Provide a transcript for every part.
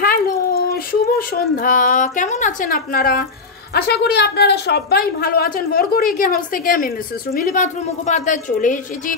Hello, শুভ সন্ধ্যা। কেমন আছেন আপনারা? আশা করি আপনারা সবাই ভালো আছেন। বরগড়ি হাউস থেকে আমি মিসেস রুমিলি পাত্র মুখোপাধ্যায় চলে এসেছি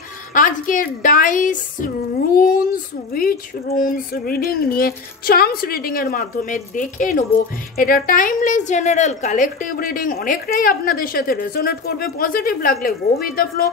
আজকের dice runes witch runes reading নিয়ে। চার্মস রিডিংয়ের মাধ্যমে দেখে নেব এটা টাইমলেস জেনারেল কালেকটিভ রিডিং। অনেকটাই আপনাদের সাথে রেজোনেট করবে। পজিটিভ লাগলে go with the flow,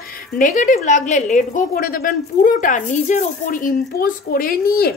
negative লাগলে লেট গো করে দেবেন। পুরোটা নিজের ওপর ইম্পোজ করে নিয়ে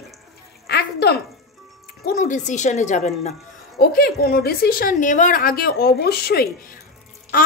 একদম কোনো ডিসিশনে যাবেন না। ওকে, কোনো ডিসিশন নেওয়ার আগে অবশ্যই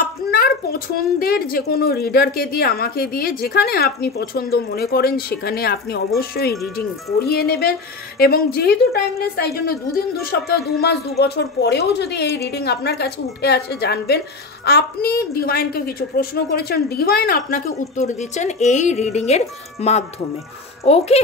আপনার পছন্দের যে কোনো রিডারকে দিয়ে, আমাকে দিয়ে, যেখানে আপনি পছন্দ মনে করেন সেখানে আপনি অবশ্যই রিডিং করিয়ে নেবেন। এবং যেহেতু টাইমলেস, তাই জন্য 2 দিন 2 সপ্তাহ 2 মাস 2 বছর পরেও যদি এই রিডিং আপনার কাছে উঠে আসে, জানবেন আপনি ডিভাইনকে কিছু প্রশ্ন করেছেন, ডিভাইন আপনাকে উত্তর দিচ্ছেন এই রিডিংয়ের মাধ্যমে। ওকে,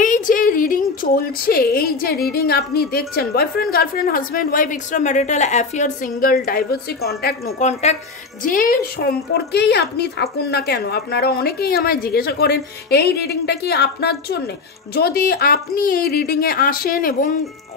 এই যে রিডিং চলছে, এই যে রিডিং আপনি দেখছেন, boyfriend, girlfriend, husband, wife, extra marital affair, single, divorcee, contact, no contact, যে সম্পর্কেই আপনি থাকুন না কেন, আপনারা অনেকেই আমায় জিজ্ঞাসা করেন এই রিডিংটা কি আপনার জন্যে। যদি আপনি এই রিডিংয়ে আসেন এবং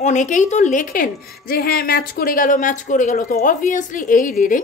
অনেকেই তো লেখেন যে হ্যাঁ ম্যাচ করে গেল, ম্যাচ করে গেল, তো অবভিয়াসলি এই রিডিং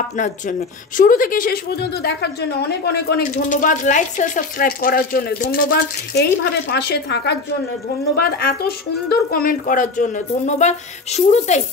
আপনার জন্য। শুরু থেকে শেষ পর্যন্ত দেখার জন্য অনেক অনেক অনেক ধন্যবাদ। লাইক শেয়ার সাবস্ক্রাইব করার জন্য ধন্যবাদ, এইভাবে পাশে থাকার জন্য ধন্যবাদ, এত সুন্দর কমেন্ট করার জন্য ধন্যবাদ। শুরুতেই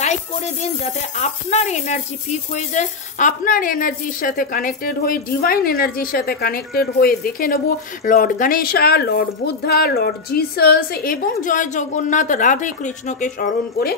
লাইক করে দিন যাতে আপনার এনার্জি পিক হয়ে যায়, আপনার এনার্জির সাথে কানেক্টেড হয়ে, ডিভাইন এনার্জির সাথে কানেক্টেড হয়ে দেখে নেব Lord Ganesha, Lord Buddha, Lord Jesus এবং জয় জগন্নাথ, রাধে কৃষ্ণকে স্মরণ করে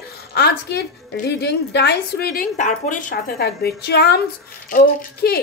আজকের রিডিং, ডাইস রিডিং, তারপরে সাথে থাকবে চার্মস। ওকে,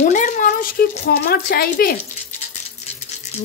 মনের মানুষ কি ক্ষমা চাইবে?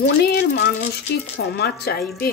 মনের মানুষ কি ক্ষমা চাইবে?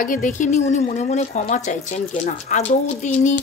আগে দেখিনি উনি মনে মনে ক্ষমা চাইছেন কিনা, আদৌ তিনি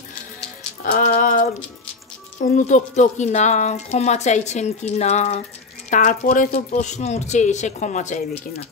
অনুতপ্ত কিনা, ক্ষমা চাইছেন কিনা, তারপরে তো প্রশ্ন উঠছে এসে ক্ষমা চাইবে কিনা।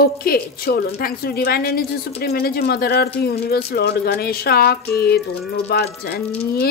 ওকে, চলুন। Thanks to divine energy, supreme energy, mother earth, universe, lord গণেশাকে ধন্যবাদ জানিয়ে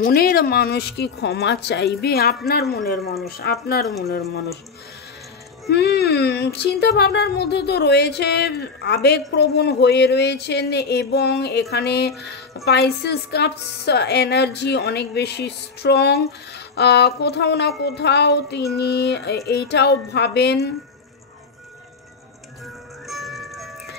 মনের মানুষ কি ক্ষমা চাইবে? আপনার মনের মানুষ, আপনার মনের মানুষ চিন্তা ভাবনার মধ্যে তো রয়েছে, আবেগপ্রবণ হয়ে রয়েছেন এবং এখানে পাইসেস কাপস এনার্জি অনেক বেশি স্ট্রং। কোথাও না কোথাও তিনি এইটাও ভাবেন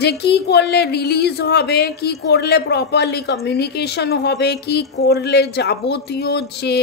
যে কি করলে রিলিজ হবে, কি করলে প্রপারলি কমিউনিকেশন হবে, কি করলে যাবতীয় যে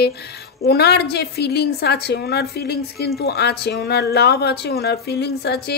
ওনার যে ফিলিংস আছে, ওনার ফিলিংস কিন্তু আছে, ওনার লাভ আছে, ওনার ফিলিংস আছে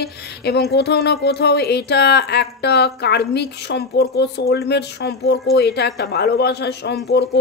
এবং কোথাও না কোথাও এটা একটা কার্মিক সম্পর্ক, সোলমেট সম্পর্ক, এটা একটা ভালোবাসার সম্পর্ক।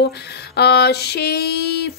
সেই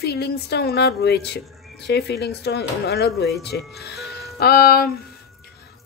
ফিলিংসটা ওনার রয়েছে, সেই ফিলিংসটা ওনার রয়েছে।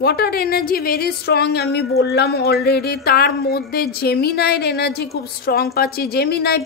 ওয়াটার এনার্জি ভেরি স্ট্রং, আমি বললাম অলরেডি। তার মধ্যে জেমিনাইয়ের এনার্জি খুব স্ট্রং পাচ্ছি, জেমিনাই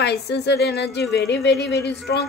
পাইসেসের energy very very very strong.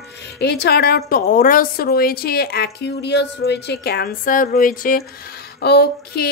এছাড়া টরাস রয়েছে, অ্যাকিউরিয়াস রয়েছে, ক্যান্সার রয়েছে। ওকে,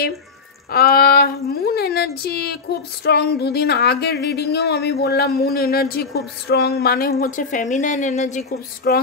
মুন এনার্জি খুব স্ট্রং। 2 দিন আগের রিডিংয়েও আমি বললাম মুন এনার্জি খুব স্ট্রং, মানে হচ্ছে ফেমিনাইন এনার্জি খুব স্ট্রং।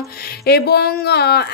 এবং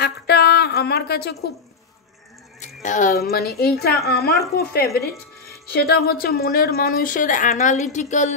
একটা আমার কাছে খুব মানে এইটা আমার খুব ফেভারিট, সেটা হচ্ছে মনের মানুষের অ্যানালিটিক্যাল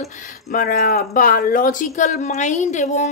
মানে বা লজিক্যাল মাইন্ড এবং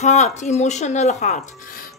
হার্ট, ইমোশনাল হার্ট।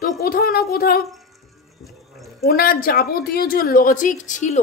তো কোথাও না কোথাও ওনার যাবতীয় যে লজিক ছিল,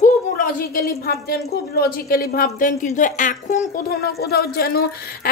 খুব লজিক্যালি ভাবতেন, খুব লজিক্যালি ভাবতেন, কিন্তু এখন কোথাও না কোথাও যেন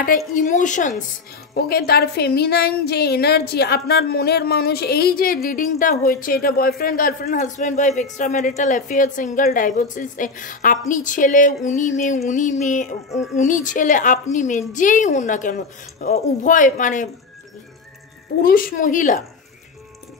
একটা ইমোশনস, ওকে, তার ফেমিনাইন যে এনার্জি, আপনার মনের মানুষ, এই যে রিডিংটা হয়েছে, এটা boyfriend, girlfriend, husband, wife, extra marital affair, single, divorcees, আপনি ছেলে, উনি মেয়ে, উনি ছেলে, আপনি মেয়ে, যেই হন না কেন, উভয় মানে পুরুষ মহিলা,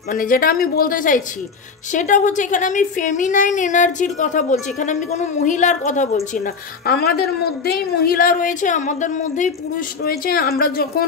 মানে যেটা আমি বলতে চাইছি সেটা হচ্ছে এখানে আমি ফেমিনাইন এনার্জির কথা বলছি, এখানে আমি কোনো মহিলার কথা বলছি না। আমাদের মধ্যেই মহিলা রয়েছে, আমাদের মধ্যেই পুরুষ রয়েছে। আমরা যখন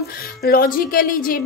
লজিক্যালি যে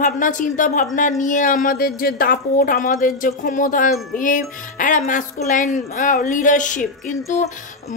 ভাবনা চিন্তা ভাবনা নিয়ে আমাদের যে দাপট, আমাদের যে ক্ষমতা, একটা ম্যাসকুলাইন লিডারশিপ, কিন্তু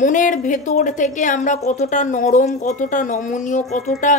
মনের ভেতর থেকে আমরা কতটা নরম, কতটা নমনীয়, কতটা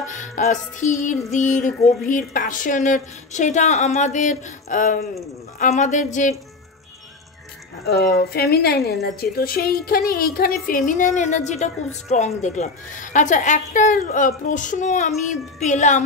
স্থির, দৃঢ়, গভীর, প্যাশনেট, সেটা আমাদের আমাদের যে ফেমিনাইন এনার্জি, তো এইখানে ফেমিনাইন এনার্জিটা খুব স্ট্রং দেখলাম। আচ্ছা, একটা প্রশ্ন আমি পেলাম,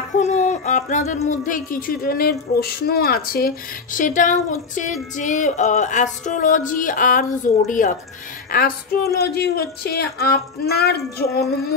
এখনও আপনাদের মধ্যে কিছু জনের প্রশ্ন আছে, সেটা হচ্ছে যে অ্যাস্ট্রোলজি আর জোডিয়াক। অ্যাস্ট্রোলজি হচ্ছে আপনার জন্ম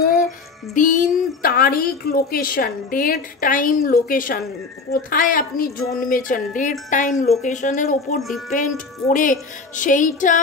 দিন, তারিখ, লোকেশন, ডেট, টাইম, লোকেশন, কোথায় আপনি জন্মেছেন, ডেট, টাইম, লোকেশনের ওপর ডিপেন্ড করে সেইটা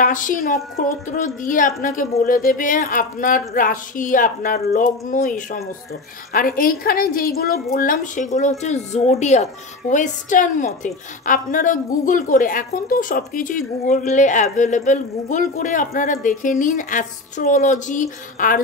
রাশি নক্ষত্র দিয়ে আপনাকে বলে দেবে আপনার রাশি, আপনার লগ্ন, এই সমস্ত। আর এইখানে যেইগুলো বললাম সেগুলো হচ্ছে জোডিয়াক ওয়েস্টার্ন মতে। আপনারা গুগল করে, এখন তো সব কিছুই গুগলে অ্যাভেলেবেল, গুগল করে আপনারা দেখে নিন অ্যাস্ট্রোলজি আর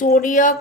জোডিয়াক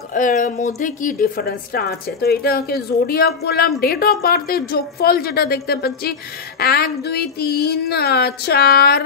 মধ্যে কি ডিফারেন্সটা আছে। তো এটাকে জোডিয়াক বললাম। ডেট অফ বার্থের যোগফল যেটা দেখতে পাচ্ছি 1 2 3 4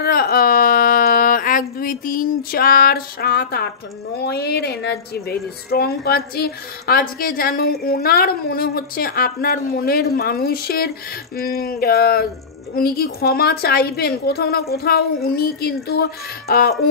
1 2 3 4 7 8 9 এনার্জি ভেরি স্ট্রং পাচ্ছি আজকে। যেন ওনার মনে হচ্ছে আপনার মনের মানুষের উনি কি ক্ষমা চাইবেন, কোথাও না কোথাও উনি কিন্তু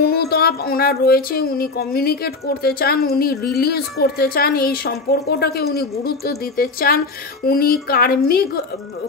অনুতাপ ওনার রয়েছে, উনি কমিউনিকেট করতে চান, উনি রিলিজ করতে চান, এই সম্পর্কটাকে উনি গুরুত্ব দিতে চান, উনি কার্মিক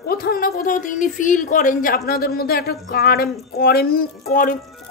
কোথাও না কোথাও তিনি ফিল করেন যে আপনাদের মধ্যে একটা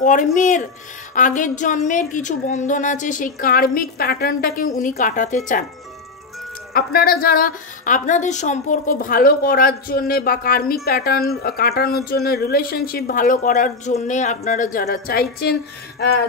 কর্মের আগের জন্মের কিছু বন্ধন আছে, সেই কার্মিক প্যাটার্নটাকে উনি কাটাতে চান। আপনারা যারা আপনাদের সম্পর্ক ভালো করার জন্যে বা কার্মিক প্যাটার্ন কাটানোর জন্য, রিলেশনশিপ ভালো করার জন্যে আপনারা যারা চাইছেন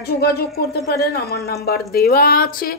যোগাযোগ করতে পারেন, আমার নাম্বার দেওয়া আছে।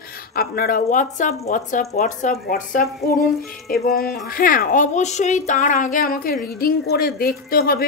আপনারা হোয়াটসঅ্যাপ করুন। এবং হ্যাঁ, অবশ্যই তার আগে আমাকে রিডিং করে দেখতে হবে।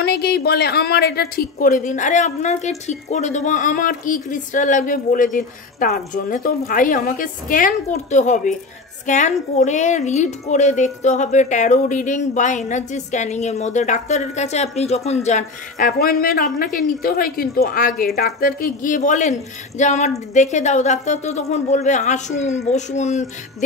অনেকেই বলে আমার এটা ঠিক করে দিন। আরে আপনাকে ঠিক করে দেবো, আমার কি ক্রিস্টাল লাগবে বলে দিন। তার জন্যে তো ভাই আমাকে স্ক্যান করতে হবে, স্ক্যান করে রিড করে দেখতে হবে। ট্যারো রিডিং বা এনার্জি স্ক্যানিংয়ের মধ্যে ডাক্তারের কাছে আপনি যখন যান, অ্যাপয়েন্টমেন্ট আপনাকে নিতে হয়, কিন্তু আগে ডাক্তারকে গিয়ে বলেন যে আমার দেখে দাও, ডাক্তার তো তখন বলবে আসুন, বসুন,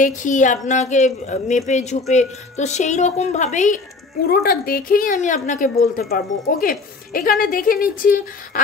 দেখি আপনাকে মেপে ঝুপে। তো সেই রকমভাবেই পুরোটা দেখেই আমি আপনাকে বলতে পারবো। ওকে, এখানে দেখে নিচ্ছি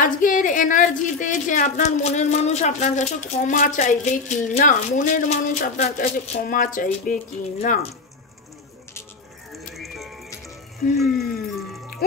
আজকের এনার্জিতে যে আপনার মনের মানুষ আপনার কাছে ক্ষমা চাইবে কি না, মনের মানুষ আপনার কাছে ক্ষমা চাইবে কি না।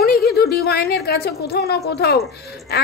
উনি কিন্তু ডিভাইনের কাছে কোথাও না কোথাও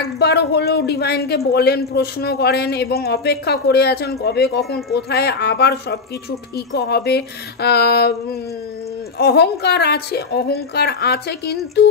একবার হলেও ডিভাইনকে বলেন, প্রশ্ন করেন এবং অপেক্ষা করে আছেন কবে কখন কোথায় আবার সব কিছু ঠিক হবে। অহংকার আছে কিন্তু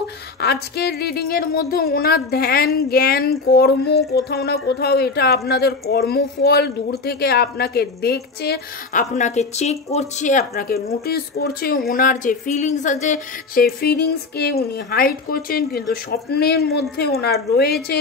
আজকের রিডিংয়ের মধ্যে ওনার ধ্যান, জ্ঞান, কর্ম, কোথাও না কোথাও এটা আপনাদের কর্মফল দূর থেকে আপনাকে দেখছে, আপনাকে চেক করছে, আপনাকে নোটিস করছে। ওনার যে ফিলিংস আছে সেই ফিলিংসকে উনি হাইড করছেন, কিন্তু স্বপ্নের মধ্যে ওনার রয়েছে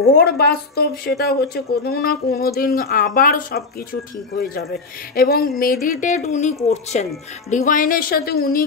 ঘোর বাস্তব, সেটা হচ্ছে কোনো না কোনো দিন আবার সব কিছু ঠিক হয়ে যাবে। এবং মেডিটেট উনি করছেন, ডিভাইনের সাথে উনি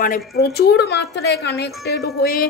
মানে প্রচুর মাত্রায় কানেক্টেড হয়ে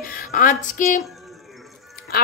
আজকে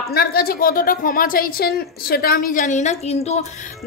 আপনার কাছে কতটা ক্ষমা চাইছেন সেটা আমি জানি না, কিন্তু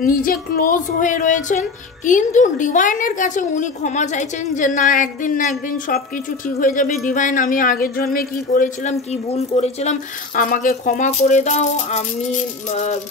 নিজে ক্লোজ হয়ে রয়েছেন। কিন্তু ডিভাইনের কাছে উনি ক্ষমা চাইছেন যে না, একদিন না একদিন সব কিছু ঠিক হয়ে যাবে। ডিভাইন, আমি আগের জন্মে কি করেছিলাম, কি ভুল করেছিলাম, আমাকে ক্ষমা করে দাও, আমি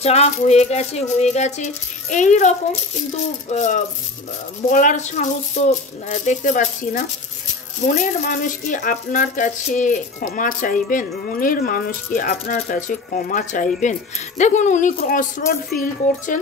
যা হয়ে গেছে এই রকম। কিন্তু বলার সাহস তো দেখতে পাচ্ছি না। মনের মানুষ কি আপনার কাছে ক্ষমা চাইবেন? মনের মানুষ কি আপনার কাছে ক্ষমা চাইবেন? দেখুন, উনি ক্রসরোড ফিল করছেন,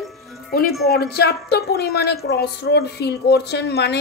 উনি পর্যাপ্ত পরিমাণে ক্রসরোড ফিল করছেন। মানে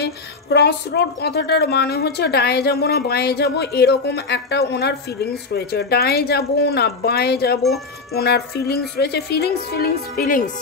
ক্রসরোড কথাটার মানে হচ্ছে ডায়ে যাবো না বাঁয়ে যাবো, এরকম একটা ওনার ফিলিংস রয়েছে। ডায়ে যাবো না বাঁয়ে যাবো ওনার ফিলিংস রয়েছে। ফিলিংস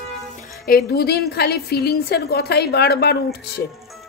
এই দুদিন খালি ফিলিংসের কথাই বারবার উঠছে।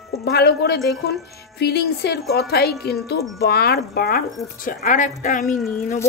খুব ভালো করে দেখুন, ফিলিংসের কথাই কিন্তু বারবার উঠছে। আর একটা আমি নিয়ে নেব।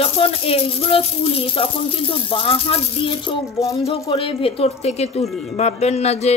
যখন এইগুলো তুলি তখন কিন্তু বাঁ হাত দিয়ে চোখ বন্ধ করে ভেতর থেকে তুলি, ভাববেন না যে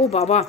ও বাবা।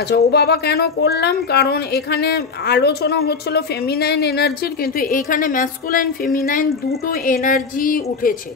আচ্ছা, ও বাবা কেন করলাম? কারণ এখানে আলোচনা হচ্ছিল ফেমিনাইন এনার্জির, কিন্তু এইখানে ম্যাসকুলাইন ফেমিনাইন দুটো এনার্জি উঠেছে।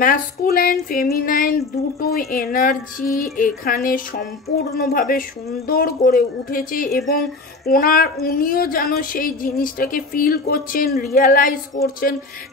ম্যাসকুলাইন ফেমিনাইন দুটো এনার্জি এখানে সম্পূর্ণভাবে সুন্দর করে উঠেছে এবং উনিও যেন সেই জিনিসটাকে ফিল করছেন, রিয়ালাইজ করছেন,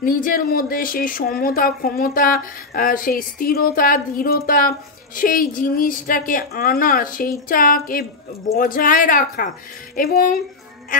নিজের মধ্যে সেই সমতা, ক্ষমতা, সেই স্থিরতা, ধীরতা, সেই জিনিসটাকে আনা, সেইটাকে বজায় রাখা। এবং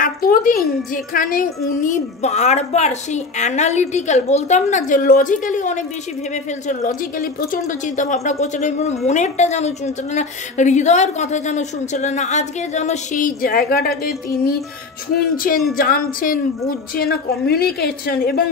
এতদিন যেখানে উনি বারবার সেই অ্যানালিটিক্যাল, বলতাম না যে লজিক্যালি অনেক বেশি ভেবে ফেলছেন, লজিক্যালি প্রচণ্ড চিন্তা ভাবনা করছেন এবং মনেরটা যেন শুনছিলেন না, হৃদয়ের কথা যেন শুনছিলেন না, আজকে যেন সেই জায়গাটাকে তিনি শুনছেন, জানছেন, বুঝছেন, কমিউনিকেশন এবং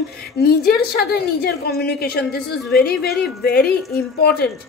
নিজের সাথে নিজের communication, this is very very very important.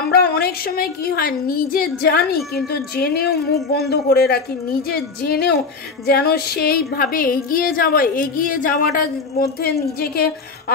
আমরা অনেক সময় কি হয়, নিজে জানি কিন্তু জেনেও মুখ বন্ধ করে রাখি, নিজে জেনেও যেন সেইভাবে এগিয়ে যাওয়াটার মধ্যে নিজেকে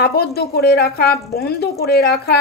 আবদ্ধ করে রাখা, বন্ধ করে রাখা,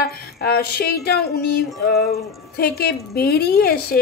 সেইটা উনি থেকে বেরিয়ে এসে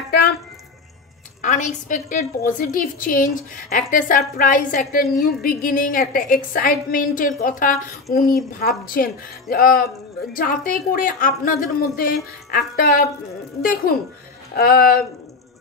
একটা আনএক্সপেক্টেড পজিটিভ চেঞ্জ, একটা সারপ্রাইজ, একটা নিউ বিগিনিং, একটা এক্সাইটমেন্টের কথা উনি ভাবছেন, যাতে করে আপনাদের মধ্যে একটা, দেখুন,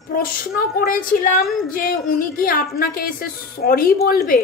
প্রশ্ন করেছিলাম যে উনি কি আপনাকে এসে সরি বলবে,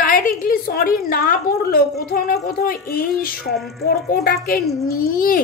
ডাইরেক্টলি সরি না বললেও কোথাও না কোথাও এই সম্পর্কটাকে নিয়ে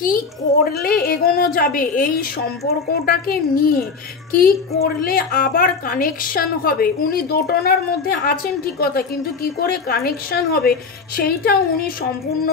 কি করলে এগোনো যাবে, এই সম্পর্কটাকে নিয়ে কি করলে আবার কানেকশন হবে, উনি দোটানার মধ্যে আছেন ঠিক কথা, কিন্তু কি করে কানেকশন হবে সেইটা উনি সম্পূর্ণ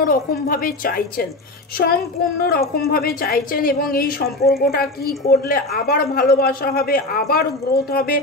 রকমভাবে চাইছেন এবং এই সম্পর্কটা কি করলে আবার ভালোবাসা হবে, আবার গ্রোথ হবে,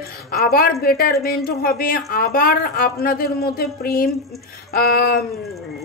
আবার বেটারমেন্ট হবে, আবার আপনাদের মধ্যে প্রেম,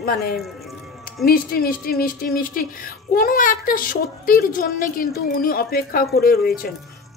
মানে মিষ্টি মিষ্টি মিষ্টি মিষ্টি কোনো একটা সত্যির জন্যে কিন্তু উনি অপেক্ষা করে রয়েছেন,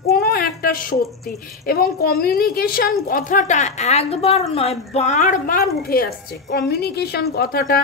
কোনো একটা সত্যি। এবং কমিউনিকেশন কথাটা একবার নয়, বারবার উঠে আসছে, কমিউনিকেশন কথাটা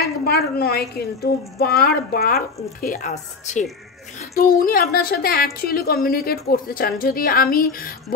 একবার নয় কিন্তু বারবার উঠে আসছে। তো উনি আপনার সাথে অ্যাকচুয়ালি কমিউনিকেট করতে চান। যদি আমি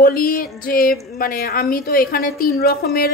বলি যে মানে আমি তো এখানে 3 রকমের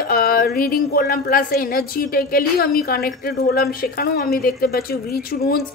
রিডিং করলাম, প্লাস এনার্জিটিক্যালিও আমি কানেক্টেড হলাম, সেখানেও আমি দেখতে পাচ্ছি witch runes,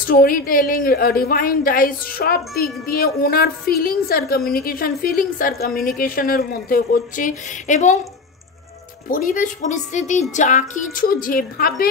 story telling, divine dice, সব দিক দিয়ে ওনার ফিলিংস আর কমিউনিকেশনের মধ্যে হচ্ছে। এবং পরিবেশ পরিস্থিতি যা কিছু যেভাবে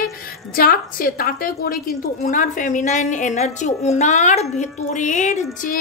যাচ্ছে তাতে করে কিন্তু ওনার ফেমিনাইন এনার্জি, ওনার ভেতরের যে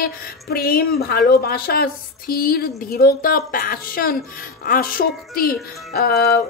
প্রেম, ভালোবাসা, স্থির ধীরতা, প্যাশন, আসক্তি,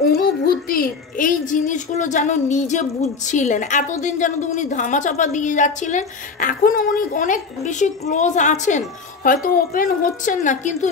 অনুভূতি, এই জিনিসগুলো যেন নিজে বুঝছিলেন। এতদিন যেন তো উনি ধামাচাপা দিয়ে যাচ্ছিলেন, এখনও উনি অনেক বেশি ক্লোজ আছেন, হয়তো ওপেন হচ্ছেন না, কিন্তু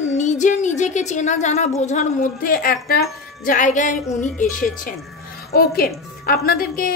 নিজেকে চেনা জানা বোঝার মধ্যে একটা জায়গায় উনি এসেছেন। ওকে, আপনাদেরকে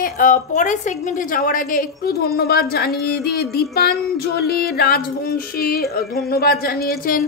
পরের সেগমেন্টে যাওয়ার আগে একটু ধন্যবাদ জানিয়ে দিয়ে, দীপাঞ্জলি রাজবংশী ধন্যবাদ জানিয়েছেন,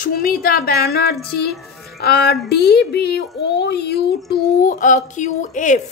সুমিতা ব্যানার্জি, DBOU2QF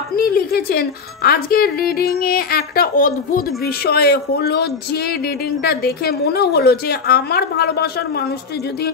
আপনি লিখেছেন আজকের রিডিংয়ে একটা অদ্ভুত বিষয় হলো, যে রিডিংটা দেখে মনে হলো যে আমার ভালোবাসার মানুষটি যদি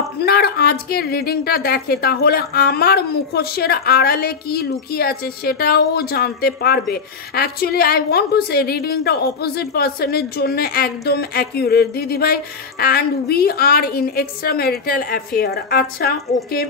আপনার আজকের রিডিংটা দেখে তাহলে আমার মুখোশের আড়ালে কি লুকিয়ে আছে সেটাও জানতে পারবে। Actually I want to say রিডিংটা অপোজিট পার্সনের জন্য একদম অ্যাকিউরেট দিদিভাই, and we are in extra marital affair. আচ্ছা, ওকে।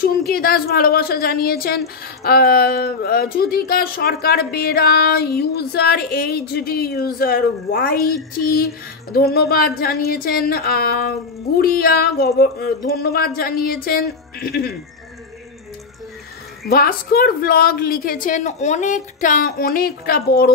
চুমকি দাস ভালোবাসা জানিয়েছেন, Yudika Sarkar Bera user HD user YT ধন্যবাদ জানিয়েছেন, গুড়িয়া ধন্যবাদ জানিয়েছেন, ভাস্কর ব্লগ লিখেছেন অনেকটা বড়,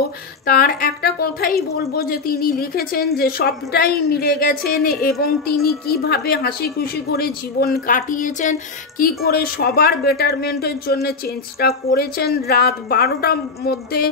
তার একটা কথাই বলবো যে তিনি লিখেছেন যে সবটাই মিলে গেছেন এবং তিনি কিভাবে হাসি খুশি করে জীবন কাটিয়েছেন, কি করে সবার বেটারমেন্টের জন্য চেঞ্জটা করেছেন। রাত 12টার মধ্যে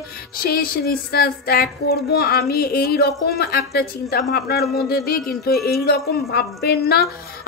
শেষ নিঃশ্বাস ত্যাগ করব আমি, এই রকম একটা চিন্তা ভাবনার মধ্যে দিয়ে, কিন্তু এই রকম ভাববেন না।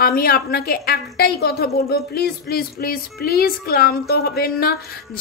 আমি আপনাকে একটাই কথা বলবো, প্লিজ প্লিজ প্লিজ প্লিজ ক্লান্ত হবে হারাবেন না,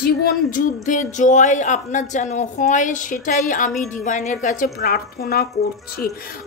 জীবন যুদ্ধে জয় আপনার যেন হয়, সেটাই আমি ডিভাইনের কাছে প্রার্থনা করছি।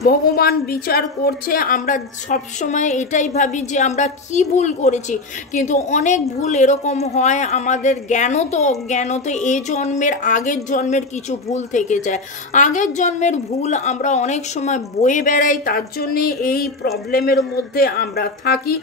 ভগবান বিচার করছে, আমরা সবসময় এটাই ভাবি যে আমরা কি ভুল করেছি, কিন্তু অনেক ভুল এরকম হয় আমাদের জ্ঞানত অজ্ঞানত এ জন্মের আগের জন্মের কিছু ভুল থেকে যায়। আগের জন্মের ভুল আমরা অনেক সময় বয়ে বেড়াই, তার জন্যে এই প্রবলেমের মধ্যে আমরা থাকি।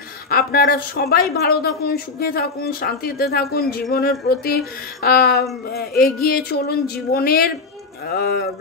আপনারা সবাই ভালো থাকুন, সুখে থাকুন, শান্তিতে থাকুন, জীবনের প্রতি এগিয়ে চলুন, জীবনের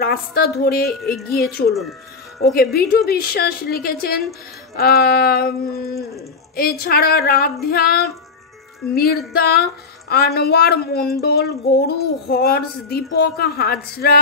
রাস্তা ধরে এগিয়ে চলুন। ওকে, বিটু বিশ্বাস লিখেছেন। এছাড়া রাধা মির্দা, আনোয়ার মণ্ডল, গরু হর্স, দীপক হাজরা,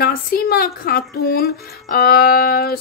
নাসিমা খাতুন,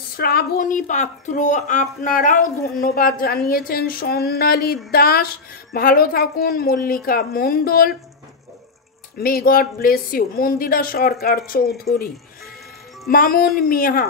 শ্রাবণী পাত্র, আপনারাও ধন্যবাদ জানিয়েছেন। স্বর্ণালী দাস ভালো থাকুন, Mallika Mondal may God bless you, Mandira Sarkar Chowdhury, Mamun Mia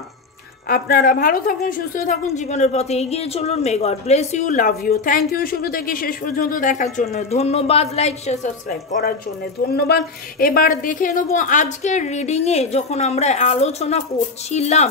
আপনারা ভালো থাকুন, সুস্থ থাকুন, জীবনের পথে এগিয়ে চলুন। May God bless you, love you, thank you শুরু থেকে শেষ পর্যন্ত দেখার জন্য ধন্যবাদ, লাইক শেয়ার সাবস্ক্রাইব করার জন্য ধন্যবাদ। এবার দেখে নেব আজকের রিডিংয়ে যখন আমরা আলোচনা করছিলাম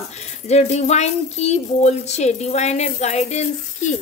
যে ডিভাইন কি বলছে, ডিভাইনের গাইডেন্স কি,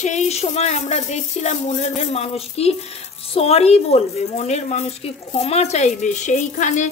সেই সময় আমরা দেখছিলাম মনের মানুষ কি সরি বলবে, মনের মানুষকে ক্ষমা চাইবে। সেইখানে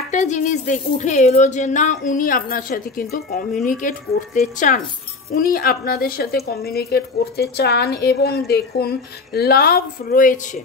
একটা জিনিস উঠে এলো যে না, উনি আপনার সাথে কিন্তু কমিউনিকেট করতে চান, উনি আপনাদের সাথে কমিউনিকেট করতে চান। এবং দেখুন লাভ রয়েছে,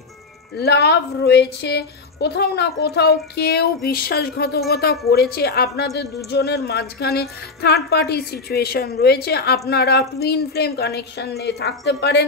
লাভ রয়েছে, কোথাও না কোথাও কেউ বিশ্বাসঘাতকতা করেছে, আপনাদের দুজনের মাঝখানে থার্ড পার্টি সিচুয়েশন রয়েছে, আপনারা টুইন ফ্লেম কানেকশানে থাকতে পারেন,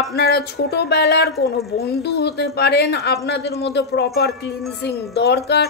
আপনারা ছোটোবেলার কোনো বন্ধু হতে পারেন, আপনাদের মধ্যে প্রপার ক্লিনজিং দরকার।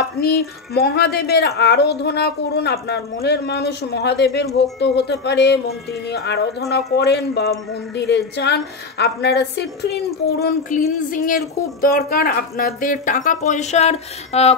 আপনি মহাদেবের আরাধনা করুন, আপনার মনের মানুষ মহাদেবের ভক্ত হতে পারে এবং তিনি আরাধনা করেন বা মন্দিরে যান। আপনারা সিট্রিন পড়ুন, ক্লিনজিংয়ের খুব দরকার। আপনাদের টাকা পয়সার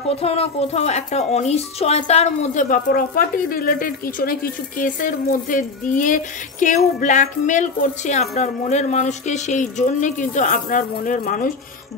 কোথাও না কোথাও একটা অনিশ্চয়তার মধ্যে বা প্রপার্টি রিলেটেড কিছু না কিছু কেসের মধ্যে দিয়ে কেউ ব্ল্যাকমেল করছে আপনার মনের মানুষকে, সেই জন্যে কিন্তু আপনার মনের মানুষ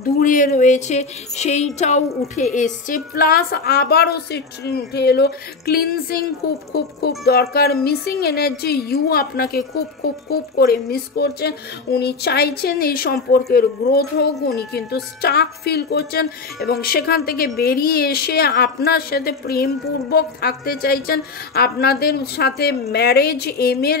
দূরে রয়েছে, সেইটাও উঠে এসছে। প্লাস আবারও সিট্রিন উঠে এলো, ক্লিনজিং খুব খুব খুব দরকার। মিসিং এনার্জি, ইউ আপনাকে খুব খুব খুব করে মিস করছেন, উনি চাইছেন এই সম্পর্কের গ্রোথ হোক, উনি কিন্তু স্টাক ফিল করছেন এবং সেখান থেকে বেরিয়ে এসে আপনার সাথে প্রেমপূর্বক থাকতে চাইছেন। আপনাদের সাথে ম্যারেজ এমের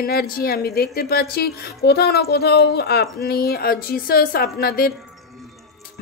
এনার্জি আমি দেখতে পাচ্ছি। কোথাও না কোথাও আপনি জিসাস আপনাদের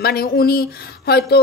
মানে উনি হয়তো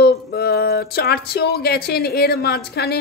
চার্চেও গেছেন, এর মাঝখানে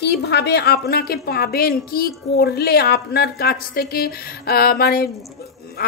কিভাবে আপনাকে পাবেন, কি করলে আপনার কাছ থেকে মানে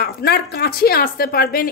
আপনার কাছে আসতে পারবেন।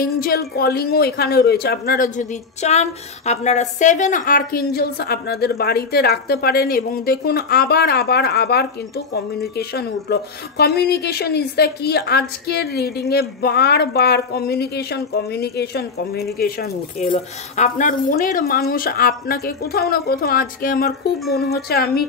এঞ্জেল কলিংও এখানে রয়েছে, আপনারা যদি চান আপনারা 7 আর্কএঞ্জেলস আপনাদের বাড়িতে রাখতে পারেন। এবং দেখুন আবার আবার আবার কিন্তু কমিউনিকেশন উঠলো, কমিউনিকেশন ইজ দ্য কি। আজকের রিডিংয়ে বারবার কমিউনিকেশন কমিউনিকেশন কমিউনিকেশন উঠে এলো। আপনার মনের মানুষ আপনাকে কোথাও না কোথাও, আজকে আমার খুব মনে হচ্ছে, আমি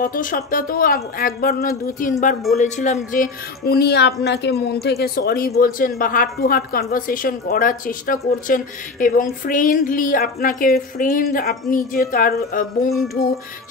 গত সপ্তাহতেও একবার না 2-3 বার বলেছিলাম যে উনি আপনাকে মন থেকে সরি বলছেন বা হার্ট টু হার্ট কনভারসেশন করার চেষ্টা করছেন এবং ফ্রেন্ডলি আপনাকে ফ্রেন্ড, আপনি যে তার বন্ধু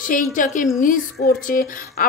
সেইটাকে মিস করছে।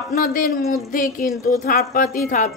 আপনাদের মধ্যে কিন্তু থার্ড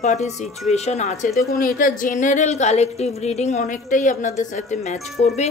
পার্টি সিচুয়েশন আছে। দেখুন এটা জেনারেল কালেকটিভ রিডিং, অনেকটাই আপনাদের সাথে ম্যাচ করবে।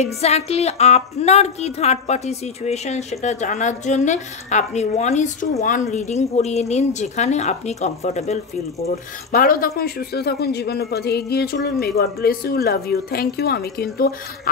এক্স্যাক্টলি আপনার কি থার্ড পার্টি সিচুয়েশন সেটা জানার জন্যে আপনি 1:1 রিডিং করিয়ে নিন, যেখানে আপনি কমফোর্টেবল ফিল করুন। ভালো থাকুন, সুস্থ থাকুন, জীবনের পথে এগিয়ে চলুন। May God bless you, love you, thank you. আমি কিন্তু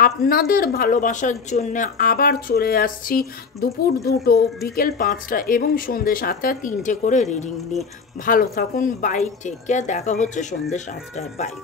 আপনাদের ভালোবাসার জন্য আবার চলে আসছি দুপুর 2টো, বিকেল 5টা এবং সন্ধ্যে 7টা 3টে করে রিডিং নিয়ে। ভালো থাকুন, বাই, টেক কেয়ার, দেখা হচ্ছে সন্ধ্যে 7টায়, বাই।